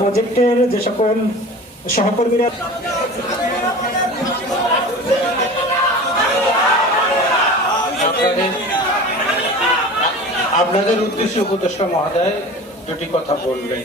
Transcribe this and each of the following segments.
প্রজেক্টের যে সকল সহকর্মীরা আপনাদের উদ্দেশ্যে উপদেষ্টা মহোদয় দুটি কথা বলবেন,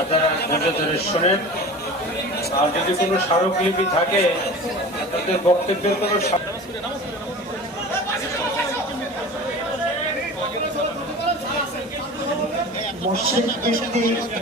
আপনারা ধৈর্য ধরে শোনেন। আর যদি কোনো স্মারকলিপি থাকে তাদের বক্তব্যের কোনো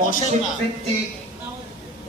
মসজিদ ভিত্তিক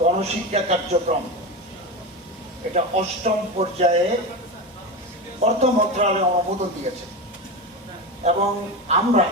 গণশিক্ষা কার্যক্রম এটা ৮ম পর্যায়ে অর্থ মন্ত্রণালয় অনুমোদন দিয়েছে এবং আমরা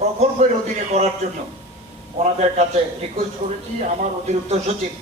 প্রকল্পের অধীনে করার জন্য ওনাদের কাছে রিকোয়েস্ট করেছি। আমার অতিরিক্ত সচিব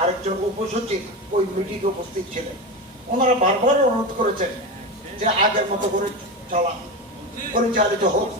আরেকজন উপসচিব ওই মিটিংয়ে উপস্থিত ছিলেন। ওনারা বারবার অনুরোধ করেছেন যে আগের মতো করে পরিচালিত হোক,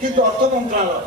কিন্তু অর্থ মন্ত্রণালয়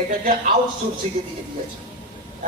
এটাকে আউটসোর্সিংয়ে দিয়ে দিয়েছে।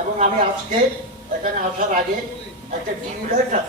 এবং আমি আজকে এখানে আসার আগে একটা টিউ লেটার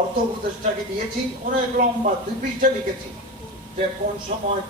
অর্থ উপদেষ্টাকে দিয়েছি, অনেক লম্বা 2 পৃষ্ঠা লিখেছি যে কোন সময়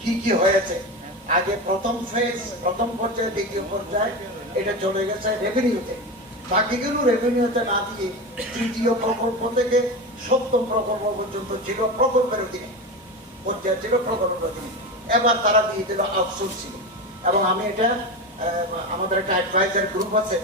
কি কি হয়েছে। আগে প্রথম পর্যায়ে, দ্বিতীয় পর্যায়ে এটা চলে গেছে রেভিনিউতে, বাকিগুলো রেভিনিউতে না দিয়ে তৃতীয় প্রকল্প থেকে 7ম প্রকল্প পর্যন্ত ছিল প্রকল্পের অধীনে, পর্যায়ে ছিল প্রকল্পের অধীনে। এবার তারা দিয়ে দিল আউটসোর্সিং। এবং আমি এটা আমাদের একটা অ্যাডভাইজার গ্রুপ আছে,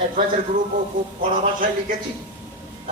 অ্যাডভাইজার গ্রুপও খুব কড়া ভাষায় লিখেছি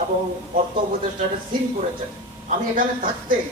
এবং অর্থ উপদেষ্টাকে সিল করেছেন। আমি এখানে থাকতেই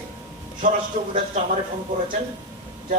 স্বরাষ্ট্র উপদেষ্টা আমারে ফোন করেছেন যে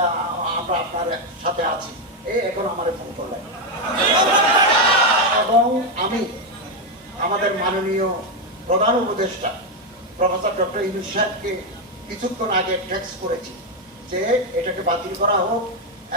আমরা আপনার সাথে আছি, এখন আমারে ফোন করলেন। এবং আমি আমাদের মাননীয় প্রধান উপদেষ্টা প্রফেসর ডক্টর ইউনূস সাহেবকে কিছুক্ষণ আগে টেক্সট করেছি যে এটাকে বাতিল করা হোক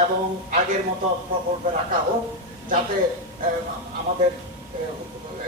এবং আগের মতো প্রকল্পে রাখা হোক, যাতে আমাদের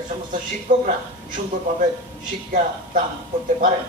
সমস্ত শিক্ষকরা সুন্দরভাবে শিক্ষা দান করতে পারেন।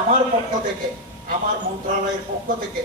আমার পক্ষ থেকে, আমার মন্ত্রণালয়ের পক্ষ থেকে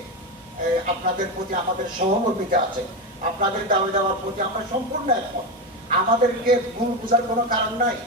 আপনাদের প্রতি আমাদের সহমর্মিতা আছে। আপনাদের দাবি দেওয়ার প্রতি আমরা সম্পূর্ণ একমত। আমাদেরকে ভুল বোঝার কোনো কারণ নাই।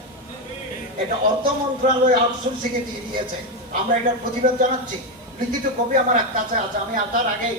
এটা অর্থ মন্ত্রণালয় আউটসোর্সিং এ দিয়ে দিয়েছে, আমরা এটার প্রতিবাদ জানাচ্ছি। লিখিত কপি আমার কাছে আছে, আমি আসার আগে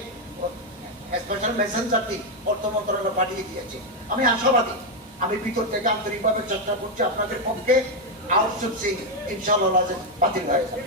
স্পেশাল মেসেঞ্জার দিয়ে অর্থ মন্ত্রণালয় পাঠিয়ে দিয়েছি। আমি আশাবাদী, আমি ভিতর থেকে আন্তরিকভাবে চেষ্টা করছি আপনাদের পক্ষে আউটসোর্সিং ইনশাআল্লাহ বাতিল হয়ে যাবে।